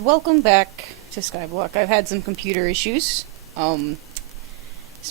Welcome back to Skyblock. I've had some computer issues, some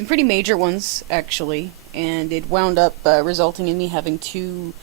pretty major ones actually, and it wound up resulting in me having to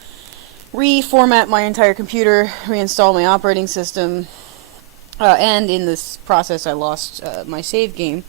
reformat my entire computer, reinstall my operating system, and in this process I lost my save game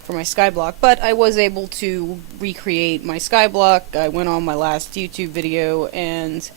for my Skyblock, but I was able to recreate my Skyblock. I went on my last YouTube video and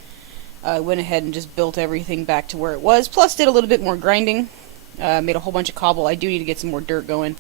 I went ahead and just built everything back to where it was, plus did a little bit more grinding. Made a whole bunch of cobble. I do need to get some more dirt going.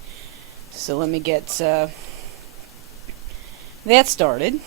So let me get that started.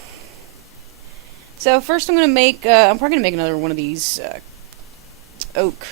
So first I'm going to make, I'm probably going to make another one of these oak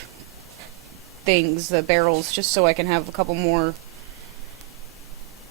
things, the barrels, just so I can have a couple more.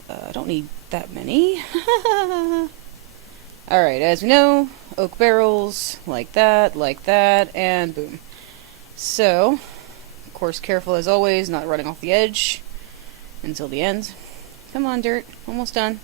I don't need that many. Alright, as we know, oak barrels, like that, and boom. So, of course, careful as always, not running off the edge until the end. Come on, dirt, almost done.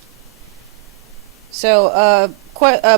So,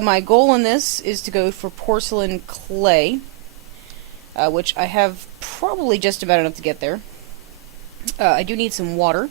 my goal in this is to go for porcelain clay, which I have probably just about enough to get there. I do need some water,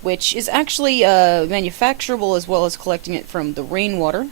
which is actually manufacturable as well as collecting it from the rainwater.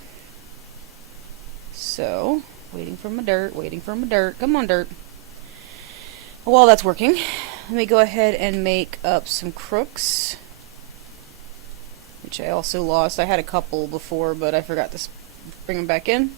So, waiting for my dirt, come on dirt. While that's working, let me go ahead and make up some crooks, which I also lost. I had a couple before, but I forgot to bring them back in.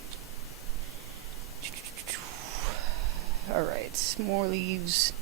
Alright, more leaves,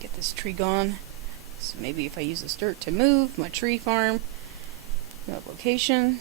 Get this tree gone. So maybe if I use this dirt to move my tree farm, location.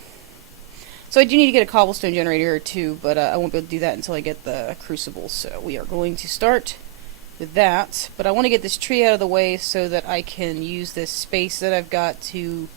So I do need to get a cobblestone generator too, but I won't be able to do that until I get the crucible. So we are going to start with that. But I want to get this tree out of the way so that I can use this space that I've got to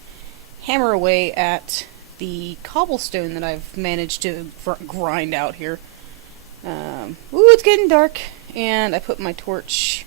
hammer away at the cobblestone that I've managed to grind out here. Ooh, it's getting dark, and I put my torch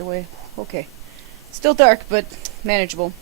away. Okay, still dark, but manageable.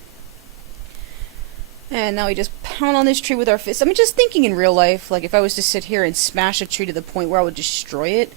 And now we just pound on this tree with our fists. I'm just thinking in real life, like if I was to sit here and smash a tree to the point where I would destroy it,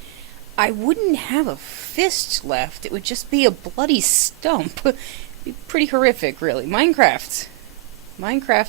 I wouldn't have a fist left. It would just be a bloody stump. It'd be pretty horrific, really. Minecraft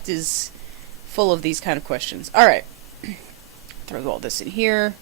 is full of these kind of questions. Alright. Throw all this in here.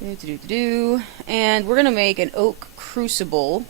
And we're going to make an oak crucible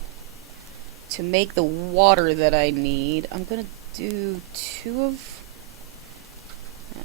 to make the water that I need. I'm going to do I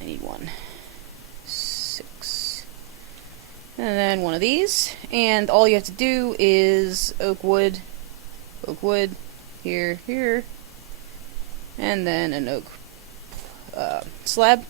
need 6. And then one of these. And all you have to do is oak wood, here, and then an oak slab.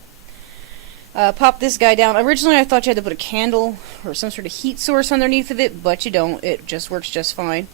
Pop this guy down. Originally I thought you had to put a candle or some sort of heat source underneath of it, but you don't. It just works just fine.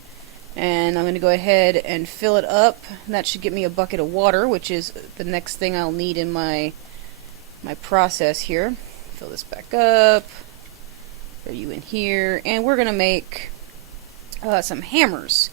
And I'm going to go ahead and fill it up. That should get me a bucket of water, which is the next thing I'll need in my process here. Fill this back up. Throw you in here. And we're going to make some hammers.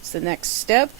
It's the next step.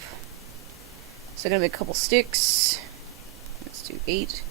So I'm going to make a couple sticks. Let's do 8.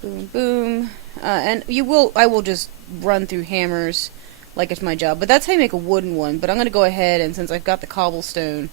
Boom, boom. And I will just run through hammers like it's my job. But that's how you make a wooden one. But I'm going to go ahead and, since I've got the cobblestone,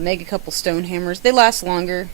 make a couple stone hammers. They last longer.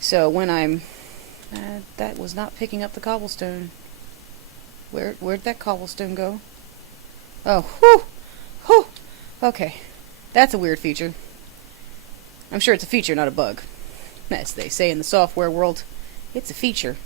So when I'm... that was not picking up the cobblestone. Where'd that cobblestone go? Oh, whew! Whew! Okay. That's a weird feature. I'm sure it's a feature, not a bug. As they say in the software world, it's a feature.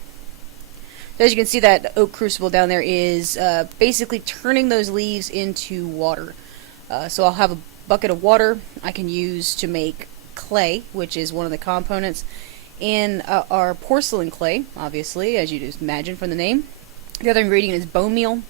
So as you can see, that oak crucible down there is basically turning those leaves into water. So I'll have a bucket of water I can use to make clay, which is one of the components in our porcelain clay, obviously, as you just imagine from the name. The other ingredient is bone meal.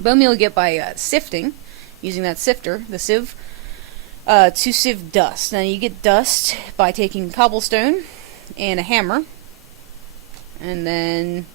Bone meal you get by sifting, using that sifter, the sieve, to sieve dust. Now you get dust by taking cobblestone and a hammer, and then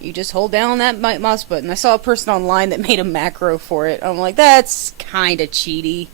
you just hold down that mouse button. I saw a person online that made a macro for it. I'm like, that's kind of cheaty.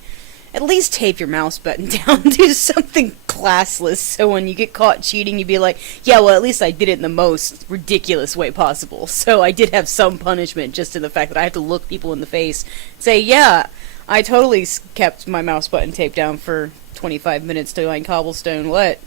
At least tape your mouse button down. Do something classless, so when you get caught cheating, you'd be like, yeah, well, at least I did it in the most ridiculous way possible. So I did have some punishment just in the fact that I had to look people in the face, say, yeah, I totally kept my mouse button taped down for 25 minutes doing cobblestone. What?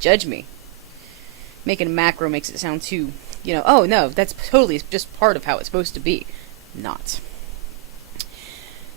Judge me. Making a macro makes it sound too, oh no, that's totally just part of how it's supposed to be. Not.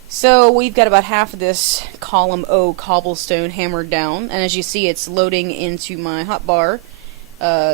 So we've got about half of this column O cobblestone hammered down, and as you see, it's loading into my hotbar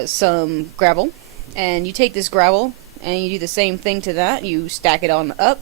some gravel. And you take this gravel and you do the same thing to that. You stack it on up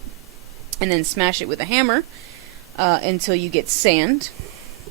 and then smash it with a hammer until you get sand.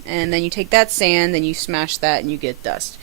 And then you take that sand and you smash that and you get dust.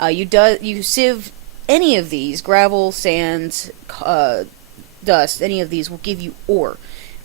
You sieve any of these, gravel, sand, dust, any of these will give you ore,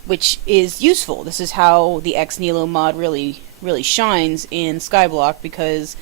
which is useful. This is how the Ex Nihilo mod really shines in Skyblock, because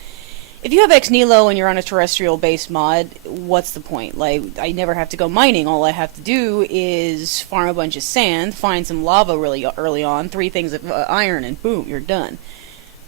if you have Ex Nihilo and you're on a terrestrial based mod, what's the point? Like, I never have to go mining. All I have to do is farm a bunch of sand, find some lava really early on, 3 things of iron, and boom, you're done.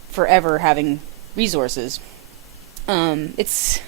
Forever having resources. It's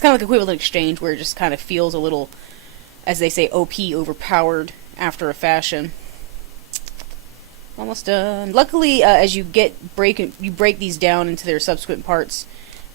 kind of like equivalent exchange, where it just kind of feels a little, as they say, OP, overpowered after a fashion. Almost done. Luckily, as you break these down into their subsequent parts,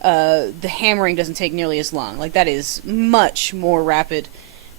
the hammering doesn't take nearly as long. Like, that is much more rapid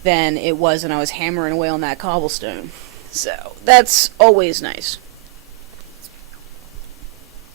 than it was when I was hammering away on that cobblestone. So, that's always nice.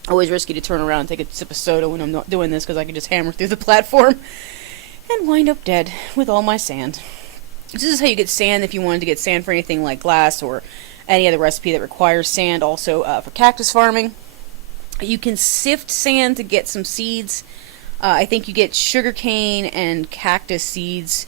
Always risky to turn around and take a sip of soda when I'm not doing this, because I can just hammer through the platform and wind up dead with all my sand. This is how you get sand if you wanted to get sand for anything like glass or any other recipe that requires sand. Also, for cactus farming, you can sift sand to get some seeds. I think you get sugarcane and cactus seeds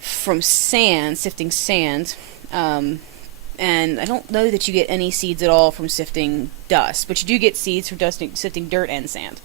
from sand, sifting sand. And I don't know that you get any seeds at all from sifting dust, but you do get seeds from sifting dirt and sand.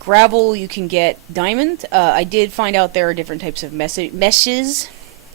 Gravel, you can get diamond. I did find out there are different types of meshes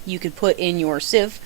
you could put in your sieve.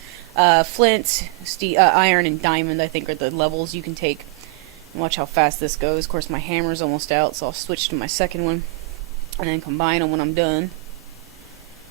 Flint, iron, and diamond, I think, are the levels you can take. And watch how fast this goes. Of course, my hammer's almost out, so I'll switch to my second one and then combine them when I'm done.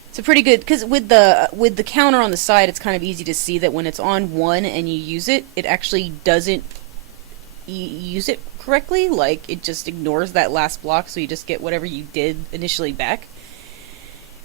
It's a pretty good, because with the counter on the side, it's kind of easy to see that when it's on one and you use it, it actually doesn't use it correctly. Like, it just ignores that last block, so you just get whatever you did initially back.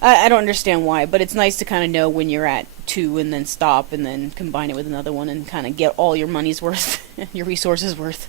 I don't understand why, but it's nice to kind of know when you're at 2 and then stop and then combine it with another one and kind of get all your money's worth, your resources worth.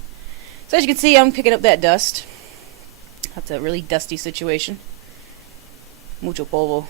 So as you can see, I'm picking up that dust. That's a really dusty situation. Mucho polvo.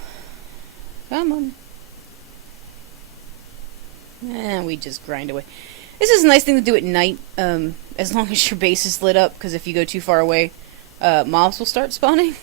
Come on. And we just grind away. This is a nice thing to do at night, as long as your base is lit up, because if you go too far away, mobs will start spawning.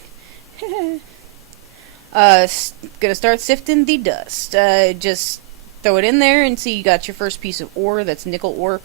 Gonna start sifting the dust. Just throw it in there and see you got your first piece of ore. That's nickel ore.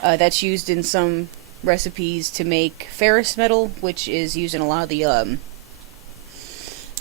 That's used in some recipes to make ferrous metal, which is used in a lot of the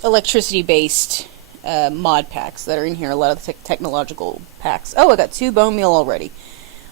electricity-based mod packs that are in here, a lot of the technological packs. Oh, I got 2 bone meal already.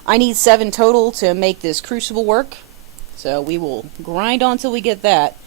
I need 7 total to make this crucible work, so we will grind on till we get that.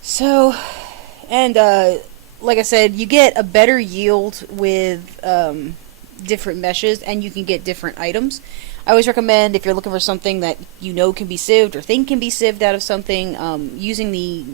So, and like I said, you get a better yield with different meshes, and you can get different items. I always recommend, if you're looking for something that you know can be sieved or think can be sieved out of something, using the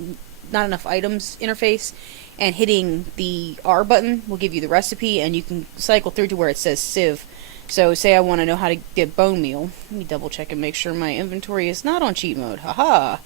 not enough items interface and hitting the R button will give you the recipe, and you can cycle through to where it says sieve. So say I want to know how to get bone meal. Let me double check and make sure my inventory is not on cheat mode. Haha.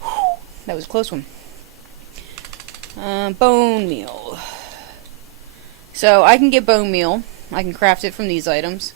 Whew, that was a close one. Bone meal. So I can get bone meal. I can craft it from these items.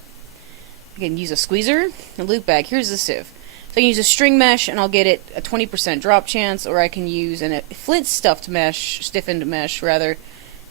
I can use a squeezer, a loot bag. Here's the sieve. So I can use a string mesh and I'll get it a 20% drop chance, or I can use a flint stiffened mesh rather,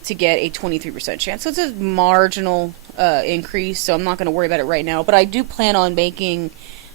to get a 23% chance. So it's a marginal increase, so I'm not going to worry about it right now. But I do plan on making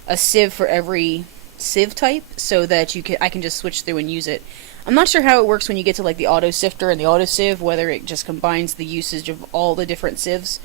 a sieve for every sieve type, so that I can just switch through and use it. I'm not sure how it works when you get to like the auto sifter and the auto sieve, whether it just combines the usage of all the different sieves.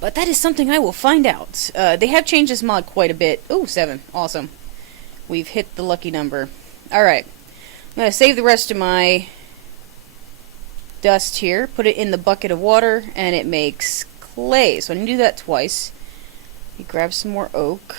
But that is something I will find out. They have changed this mod quite a bit. Ooh, 7. Awesome. We've hit the lucky number. Alright. I'm going to save the rest of my dust here, put it in the bucket of water, and it makes clay. So I'm going to do that twice. You grab some more oak.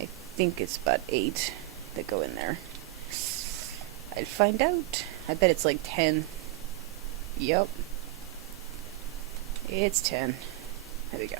I think it's about 8 that go in there. I'd find out. I bet it's like 10. Yep. It's 10. There we go.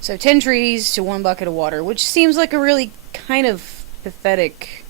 So 10 trees to 1 bucket of water, which seems like a really kind of pathetic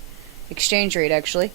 exchange rate, actually.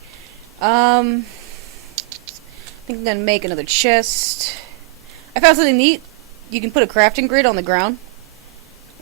I think I'm going to make another chest. I found something neat. You can put a crafting grid on the ground,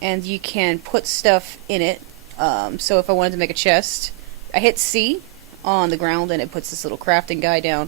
and you can put stuff in it. So if I wanted to make a chest, I hit C on the ground, and it puts this little crafting guy down.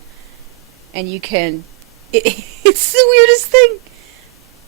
And you can... it's the weirdest thing.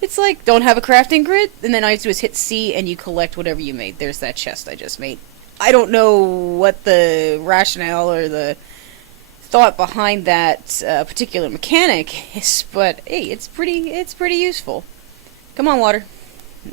It's like, don't have a crafting grid, and then all you have to do is hit C, and you collect whatever you made. There's that chest I just made. I don't know what the rationale or the thought behind that particular mechanic is, but hey, it's pretty useful. Come on, water.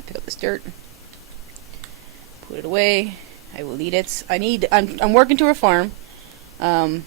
Pick up this dirt. Put it away. I will need it. I'm working to a farm. Let me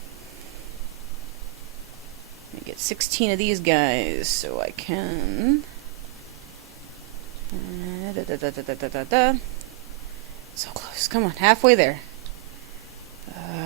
get 16 of these guys so I can... So close. Come on, halfway there.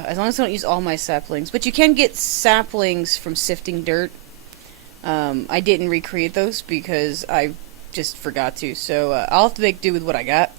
As long as I don't use all my saplings. But you can get saplings from sifting dirt. I didn't recreate those because I just forgot to. So I'll have to make do with what I got.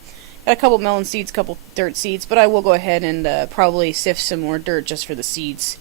Got a couple melon seeds, couple dirt seeds, but I will go ahead and probably sift some more dirt just for the seeds.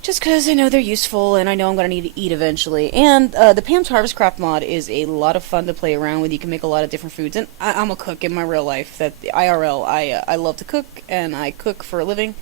Just because I know they're useful, and I know I'm going to need to eat eventually. And the Pam's Harvest Craft mod is a lot of fun to play around with. You can make a lot of different foods. And I'm a cook in my real life. That the IRL, I love to cook, and I cook for a living.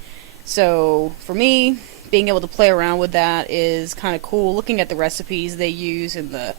So for me, being able to play around with that is kind of cool. Looking at the recipes they use in the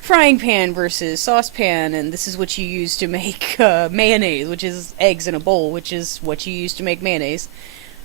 frying pan versus saucepan, and this is what you use to make mayonnaise, which is eggs in a bowl, which is what you use to make mayonnaise.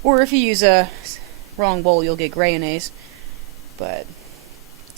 Or if you use a... wrong bowl, you'll get grayonnaise. But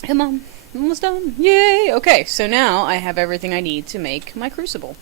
come on, almost done. Yay! Okay, so now I have everything I need to make my crucible.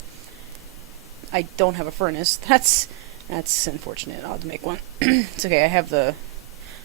I don't have a furnace. That's unfortunate. I'll have to make one. It's okay. I have the...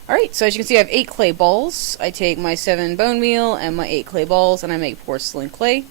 Alright, so as you can see, I have 8 clay balls. I take my 7 bone meal and my 8 clay balls, and I make porcelain clay.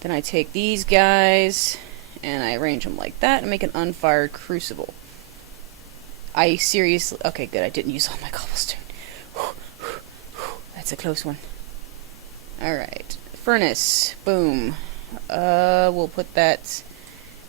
Then I take these guys and I arrange them like that and make an unfired crucible. I seriously... Okay, good. I didn't use all my cobblestone. That's a close one. Alright. Furnace. Boom. We'll put that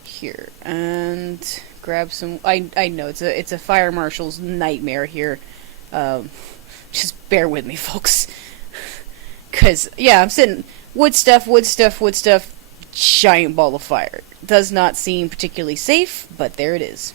here. And grab some... I know, it's a fire marshal's nightmare here. Just bear with me, folks. Because, yeah, I'm sitting... Wood stuff, giant ball of fire. Does not seem particularly safe, but there it is.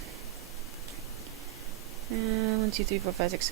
1, 2, 3, 4, 5, 6.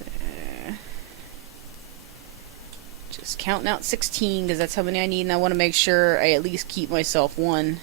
Just counting out 16 because that's how many I need, and I want to make sure I at least keep myself 1.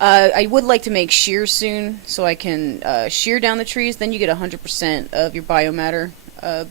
I would like to make shears soon, so I can shear down the trees. Then you get 100% of your biomatter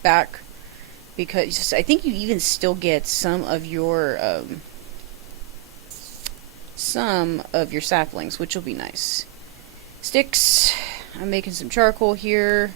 back, because I think you even still get some of your saplings, which will be nice. Sticks. I'm making some charcoal here.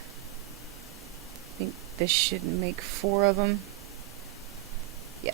I think this should make 4 of them. Yeah.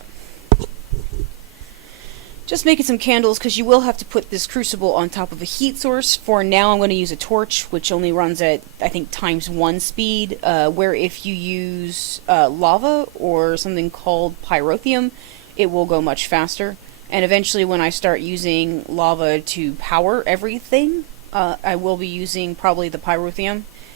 Just making some candles, because you will have to put this crucible on top of a heat source. For now, I'm going to use a torch, which only runs at, I think, ×1 speed, where if you use lava or something called pyrotheum, it will go much faster. And eventually, when I start using lava to power everything, I will be using probably the pyrotheum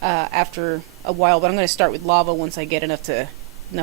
after a while, but I'm going to start with lava once I get enough to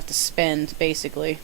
spend, basically.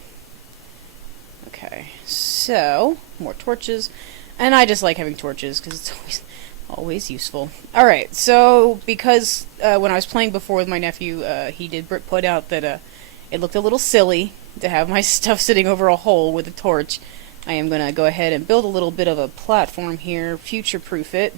Okay, so more torches, and I just like having torches because it's always useful. All right, so because when I was playing before with my nephew, he did put out that it looked a little silly to have my stuff sitting over a hole with a torch. I am going to go ahead and build a little bit of a platform here, future-proof it.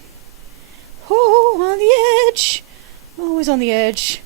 Oh, on the edge! Always on the edge.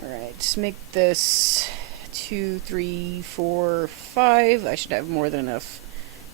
Alright, just make this 2, 3, 4, 5. I should have more than enough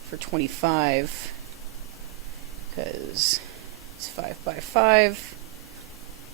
for 25. Because It's 5 by 5.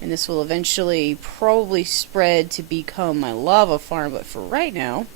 And this will eventually probably spread to become my lava farm, but for right now,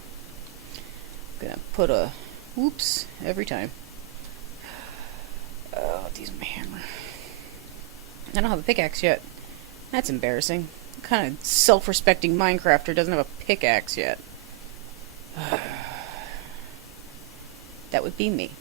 I'm gonna put a, whoops, every time. Oh, I'll use my hammer. I don't have a pickaxe yet. That's embarrassing. What kind of self-respecting Minecrafter doesn't have a pickaxe yet? That would be me.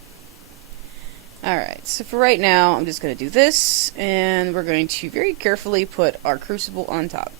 Alright, so for right now, I'm just going to do this, and we're going to very carefully put our crucible on top.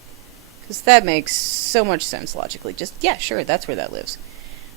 Because that makes so much sense logically. Just, yeah, sure, that's where that lives.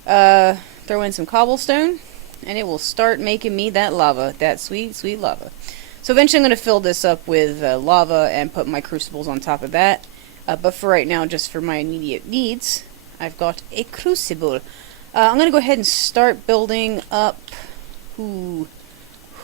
Throw in some cobblestone, and it will start making me that lava, that sweet, sweet lava. So eventually I'm going to fill this up with lava and put my crucibles on top of that. But for right now, just for my immediate needs, I've got a crucible. I'm going to go ahead and start building up...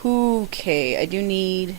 Okay, I do need...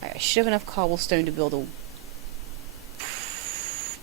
I should have enough cobblestone to build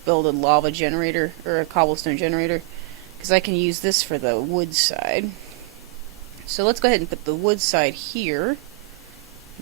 a lava generator, or a cobblestone generator, because I can use this for the wood side. So let's go ahead and put the wood side here.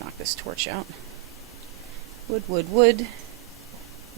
Knock this torch out. Wood, wood, wood.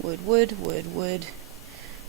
Wood, wood, wood, wood.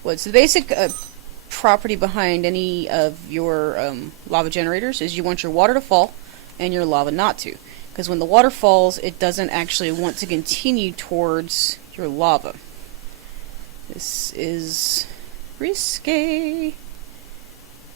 Wood. So the basic property behind any of your lava generators is you want your water to fall and your lava not to. Because when the water falls, it doesn't actually want to continue towards your lava. This is risky.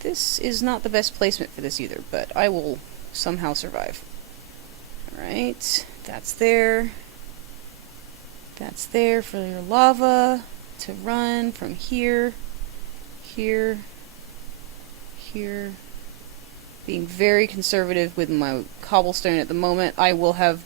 This is not the best placement for this either, but I will somehow survive. Alright, that's there. That's there for your lava to run from here, here, here. Being very conservative with my cobblestone at the moment. I will have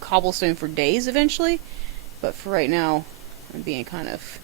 cobblestone for days eventually, but for right now, I'm being kind of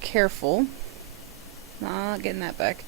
careful. Not getting that back.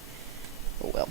Oh well.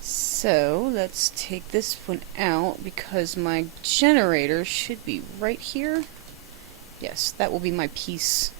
So, let's take this one out because my generator should be right here. Yes, that will be my piece.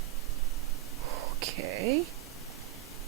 Okay.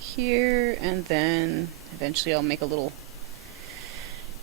Here, and then eventually I'll make a little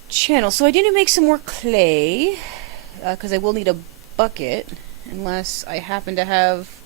channel. So I need to make some more clay, because I will need a bucket, unless I happen to have...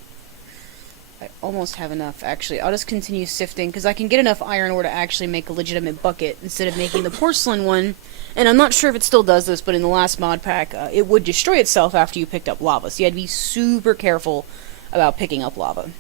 I almost have enough, actually. I'll just continue sifting, because I can get enough iron ore to actually make a legitimate bucket, instead of making the porcelain one. And I'm not sure if it still does this, but in the last mod pack, it would destroy itself after you picked up lava. So you had to be super careful about picking up lava.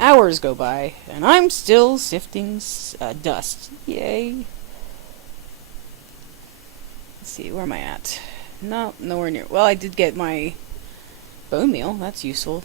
Hours go by, and I'm still sifting dust. Yay. Let's see, where am I at? No, nowhere near. Well, I did get my bone meal. That's useful.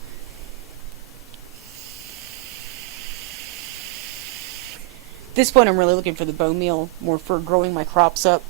At this point, I'm really looking for the bone meal more for growing my crops up,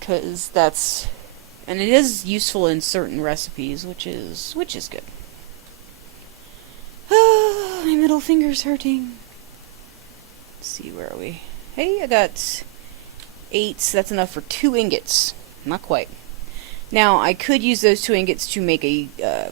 because that's... And it is useful in certain recipes, which is good. My middle finger's hurting. Let's see, where are we? Hey, I got 8, so that's enough for 2 ingots. Not quite. Now, I could use those 2 ingots to make a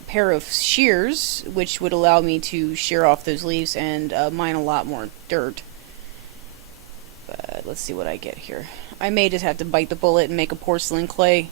pair of shears, which would allow me to shear off those leaves and mine a lot more dirt. But let's see what I get here. I may just have to bite the bullet and make a porcelain clay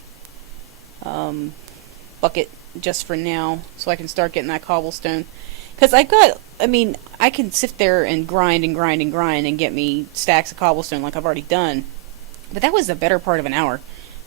bucket just for now, so I can start getting that cobblestone. Because I can sit there and grind and grind and grind and get me stacks of cobblestone like I've already done. But that was the better part of an hour.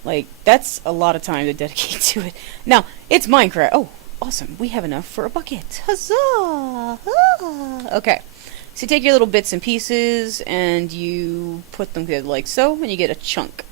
Like, that's a lot of time to dedicate to it. Now, it's Minecraft. Oh, awesome. We have enough for a bucket. Huzzah! Ah! Okay. So you take your little bits and pieces and you put them together like so, and you get a chunk.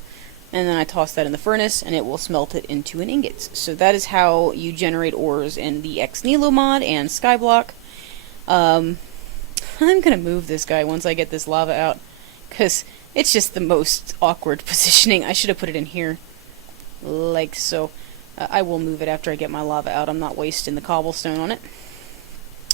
And then I toss that in the furnace, and it will smelt it into an ingot. So that is how you generate ores in the Ex Nihilo mod and Skyblock. I'm gonna move this guy once I get this lava out, because it's just the most awkward positioning. I should have put it in here, like so. I will move it after I get my lava out. I'm not wasting the cobblestone on it.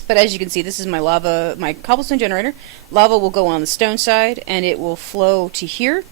But as you can see, this is my cobblestone generator. Lava will go on the stone side, and it will flow to here,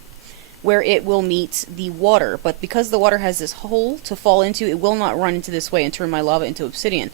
where it will meet the water. But because the water has this hole to fall into, it will not run into this way and turn my lava into obsidian.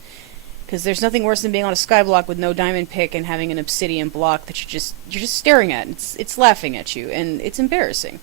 Because there's nothing worse than being on a skyblock with no diamond pick and having an obsidian block that you're just staring at. It's laughing at you, and it's embarrassing.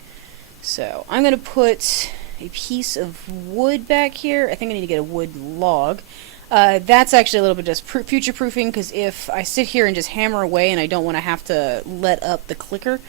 So I'm going to put a piece of wood back here. I think I need to get a wood log. That's actually a little bit just future-proofing, because if I sit here and just hammer away and I don't want to have to let up the clicker,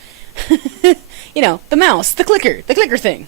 you know, the mouse, the clicker thing.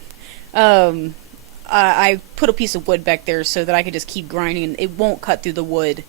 I put a piece of wood back there so that I could just keep grinding and it won't cut through the wood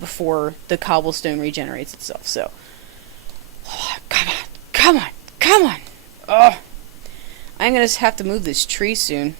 before the cobblestone regenerates itself. So, come on. Oh, I'm gonna have to move this tree soon.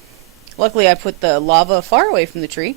Luckily, I put the lava far away from the tree.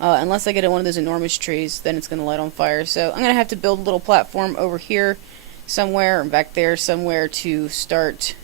Unless I get one of those enormous trees, then it's gonna light on fire. So I'm gonna have to build a little platform over here somewhere, or back there somewhere, to start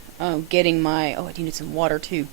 getting my... Oh, I needed some water too.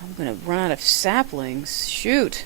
I'm gonna run out of saplings. Shoot.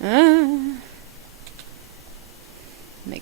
Make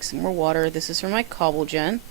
some more water. This is for my cobble gen.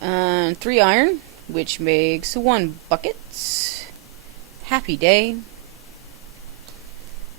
3 iron, which makes 1 bucket. Happy day.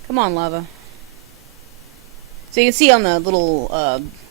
Come on, lava. So you can see on the little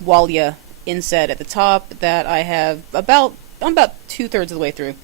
Walia inset at the top that I have I'm about 2/3 of the way through.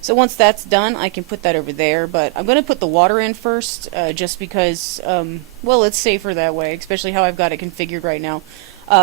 So once that's done, I can put that over there, but I'm going to put the water in first, just because, well, it's safer that way, especially how I've got it configured right now.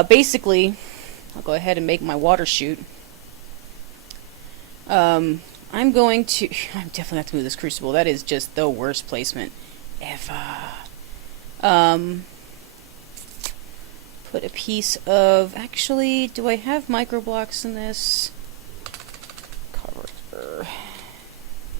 Basically, I'll go ahead and make my water chute. I'm definitely have to move this crucible. That is just the worst placement ever. Put a piece of... Actually, do I have micro blocks in this? Cover.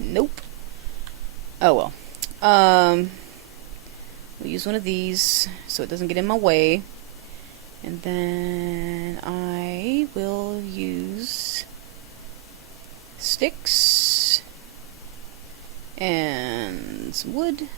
Nope. Oh well. We'll use one of these so it doesn't get in my way. And then I will use sticks and some wood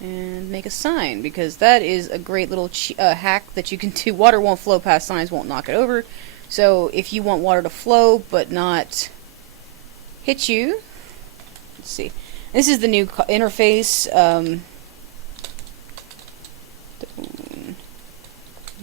and make a sign, because that is a great little hack that you can do. Water won't flow past signs, won't knock it over. So if you want water to flow but not hit you, let's see. This is the new interface.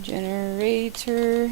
Generator.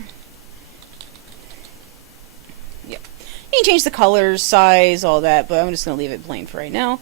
Yep. You can change the colors, size, all that, but I'm just going to leave it plain for right now.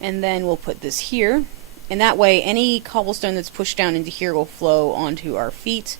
And then we'll put this here. And that way, any cobblestone that's pushed down into here will flow onto our feet,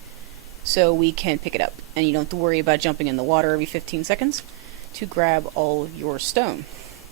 so we can pick it up. And you don't have to worry about jumping in the water every 15 seconds to grab all your stone.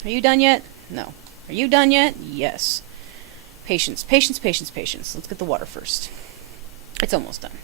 Are you done yet? No. Are you done yet? Yes. Patience, patience, patience, patience. Let's get the water first. It's almost done.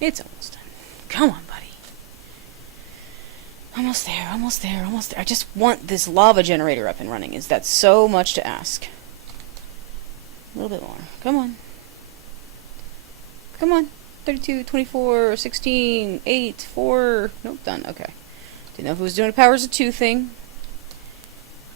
It's almost done. Come on, buddy. Almost there, almost there, almost there. I just want this lava generator up and running. Is that so much to ask? A little bit more. Come on. Come on. 32, 24, 16, 8, 4. Nope, done. Okay. Didn't know if it was doing a powers of 2 thing.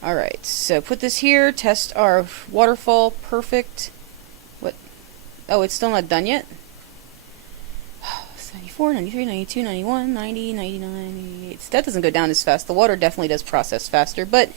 Alright, so put this here. Test our waterfall. Perfect. What? Oh, it's still not done yet? 94, 93, 92, 91, 90, 99, 98. That doesn't go down as fast. The water definitely does process faster, but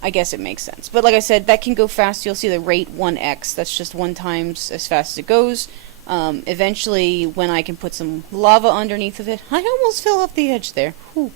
I guess it makes sense. But like I said, that can go fast. You'll see the rate 1x. That's just 1 times as fast as it goes. Eventually, when I can put some lava underneath of it, I almost fell off the edge there. Whew.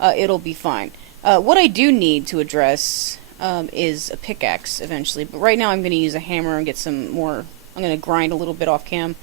It'll be fine. What I do need to address is a pickaxe eventually. But right now I'm going to use a hammer and get some more... I'm going to grind a little bit off cam.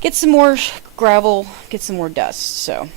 Get some more gravel, get some more dust. So,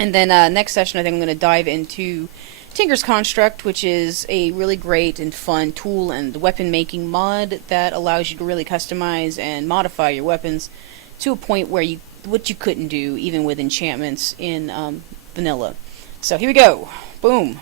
and then next session I think I'm going to dive into Tinker's Construct, which is a really great and fun tool and weapon making mod that allows you to really customize and modify your weapons to a point where what you couldn't do even with enchantments in vanilla. So here we go. Boom.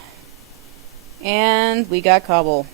And we got cobble.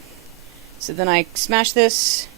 So then I smash this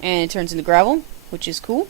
and it turns into gravel, which is cool.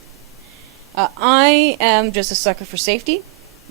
I am just a sucker for safety,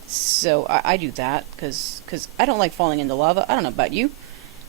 so I do that because I don't like falling into lava. I don't know about you,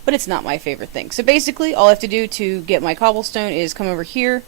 but it's not my favorite thing. So basically, all I have to do to get my cobblestone is come over here.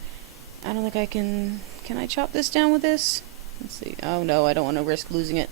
I don't think I can... Can I chop this down with this? Let's see. Oh no, I don't want to risk losing it.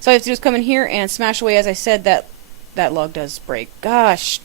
So all I have to do is come in here and smash away. As I said, that log does break. Gosh.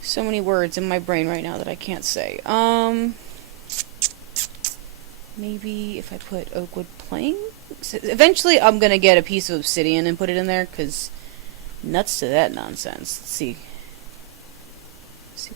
So many words in my brain right now that I can't say. Maybe if I put oak wood planks? So eventually, I'm gonna get a piece of obsidian and put it in there, because nuts to that nonsense. Let's see.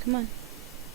Come on.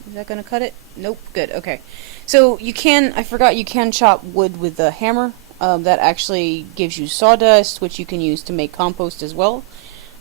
Is that gonna cut it? Nope. Good. Okay. So you can, I forgot, you can chop wood with a hammer. That actually gives you sawdust, which you can use to make compost as well.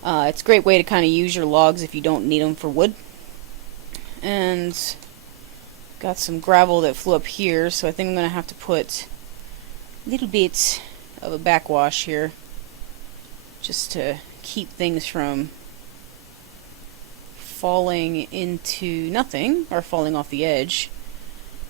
It's a great way to kind of use your logs if you don't need them for wood. And got some gravel that flew up here, so I think I'm going to have to put a little bit of a backwash here just to keep things from falling into nothing or falling off the edge.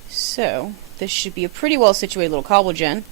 So this should be a pretty well situated little cobble gen.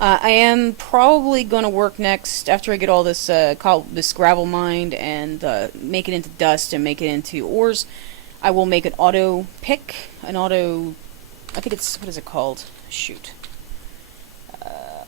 I am probably going to work next, after I get all this this gravel mined and make it into dust and make it into ores. I will make an auto pick, an auto, I think it's, what is it called? Shoot.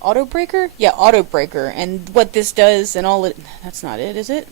Auto breaker? Yeah, auto breaker. And what this does and all it, that's not it, is it?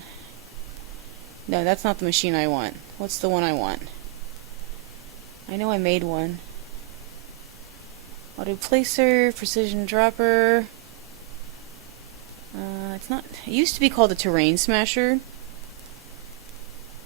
No, that's not the machine I want. What's the one I want? I know I made one. Auto placer, precision dropper. It's not, it used to be called a terrain smasher.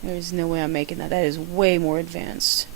There's no way I'm making that. That is way more advanced.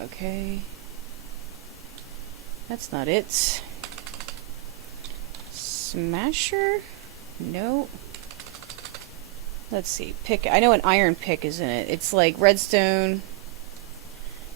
Okay. That's not it. Smasher? No. Let's see. Pick. I know an iron pick is in it. It's like redstone.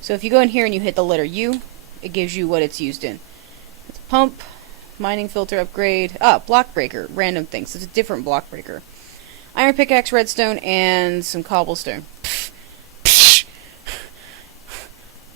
So if you go in here and you hit the letter U, it gives you what it's used in. It's a pump, mining filter upgrade. Block breaker. Random things. It's a different block breaker. Iron pickaxe, redstone, and some cobblestone.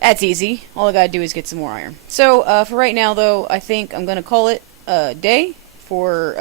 That's easy. All I gotta do is get some more iron. So for right now, though, I think I'm gonna call it a day for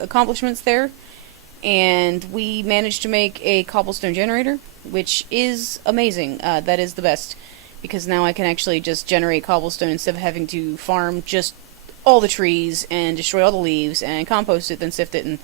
accomplishments there. And we managed to make a cobblestone generator, which is amazing. That is the best, because now I can actually just generate cobblestone instead of having to farm just all the trees and destroy all the leaves and compost it, then sift it, and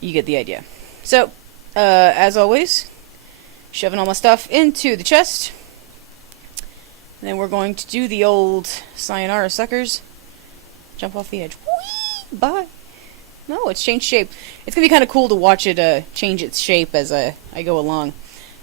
you get the idea. So, as always, shoving all my stuff into the chest. And then we're going to do the old sayonara suckers. Jump off the edge. Whee! Bye! No, it's changed shape. It's going to be kind of cool to watch it change its shape as I go along.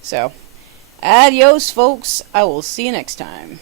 So, adios, folks. I will see you next time.